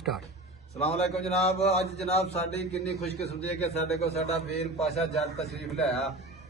Start. सलाम अलैकुम जनाब। अज जनाब साडी किन्नी खुशकिस्मती है कि साडे कोल साडा वीर पाशा जट तशरीफ लिया।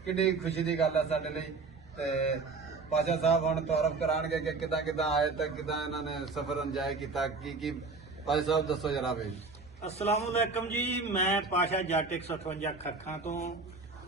किन्नी खुशी की गल है साडे लई। ते पाशा साहब हुण तारफ कराणगे कि किदां किदां आए ते किदां इन्हां ने सफर इंजॉय कीता। की पाशा साहब दसो जरा भाई। अस्सलाम वालेकुम जी, मैं पाशा जट 158 खक्खां तो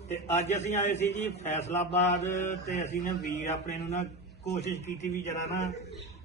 ते अज असीं आए सी जी फैसलाबाद ते असीं ने वीर अपने नूं ना कोशिश कीती भी जरा ना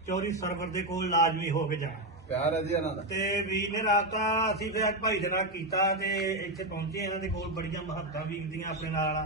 चौरी सरवर दे कोल लाजमी हो के जाना। प्यार है जी इन्हां दा। ਤੇ ਵੀਰ ਨੇ ਰਾਬਤਾ ਅਸੀਂ ਫਿਰ ਅੱਜ ਭਾਈ ਦੇ ਨਾਲ ਕੀਤਾ ਤੇ ਇੱਥੇ ਪਹੁੰਚੇ। ਇਹਨਾਂ ਦੇ ਕੋਲ ਬੜੀਆਂ ਮਹੱਬਤਾਂ ਵੀਰ ਦੀਆਂ ਆਪਣੇ ਨਾਲ ਆ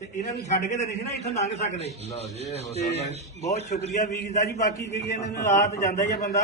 ਤੇ ਇਹਨਾਂ ਨੂੰ ਛੱਡ ਕੇ ਤੇ ਨਹੀਂ ਸੀ ਨਾ ਇੱਥੋਂ ਲੰਘ ਸਕਦੇ। ਲਓ ਜੀ ਇਹ ਹੋ ਤੇ ਸਕਦਾ। ਬਹੁਤ ਸ਼ੁਕਰੀਆ ਵੀਰ ਦਾ ਜੀ। ਬਾਕੀ ਵੀ ਇਹਨਾਂ ਨੂੰ ਰਾਤ ਜਾਂਦਾ ਹੀ ਆ ਬੰਦਾ,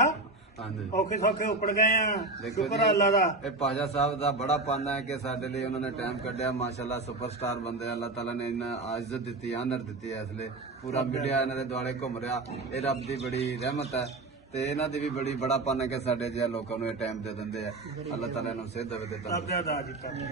ਹਾਂਜੀ ਔਖੇ ਸੌਖੇ ਉੱਪੜ ਗਏ ਆ, ਦੇਖੋ ਸ਼ੁਕਰ ਜੀ, ਆ ਅੱਲਾ ਦਾ। ਇਹ ਪਾਸ਼ਾ ਸਾਹਿਬ ਦਾ ਬੜਾ ਪਾਨਾ ਹੈ ਕਿ ਸਾਡੇ ਲਈ ਉਹਨਾਂ ਨੇ ਟਾਈਮ ਕੱਢਿਆ। ਮਾਸ਼ਾਅੱਲਾ ਸੁਪਰਸਟਾਰ ਬੰਦੇ ਆ। ਅੱਲਾਹ ਤਾਲਾ ਨੇ ਇਹਨਾਂ ਇੱਜ਼ਤ ਦਿੱਤੀ, ਆਨਰ ਦਿੱਤੀ ਹੈ। ਇਸ ਲਈ ਪੂਰਾ ਮੀਡੀਆ ਇਹਨਾਂ ਦੇ ਦੁਆਲੇ ਘੁੰਮ ਰਿਹਾ। ਇਹ ਰੱਬ ਦੀ ਬੜੀ ਰਹਿਮਤ ਹੈ ਤੇ ਇਹਨਾਂ ਦੀ ਵੀ ਬੜਾ ਪਨ ਹੈ ਕਿ ਸਾਡੇ ਜਿਹੇ ਲੋਕਾਂ ਨੂੰ ਇਹ ਟਾਈਮ ਦੇ ਦਿੰਦੇ ਆ। ਅੱਲਾਹ ਤਾਲਾ ਇਹਨਾਂ ਨੂੰ ਸਿਹਤ ਦੇਵੇ ਤੇ ਤਾਂ ਤਾਬਿਆ ਦਾ ਜੀ ਤਾਬਿਆ।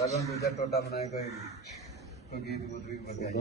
ਲਗਨ ਦੂਜਾ ਟੋਟਾ ਬਣਾਏ ਕੋਈ ਗੀਤ ਗੁੱਤ ਵੀ ਬਜਾਈ।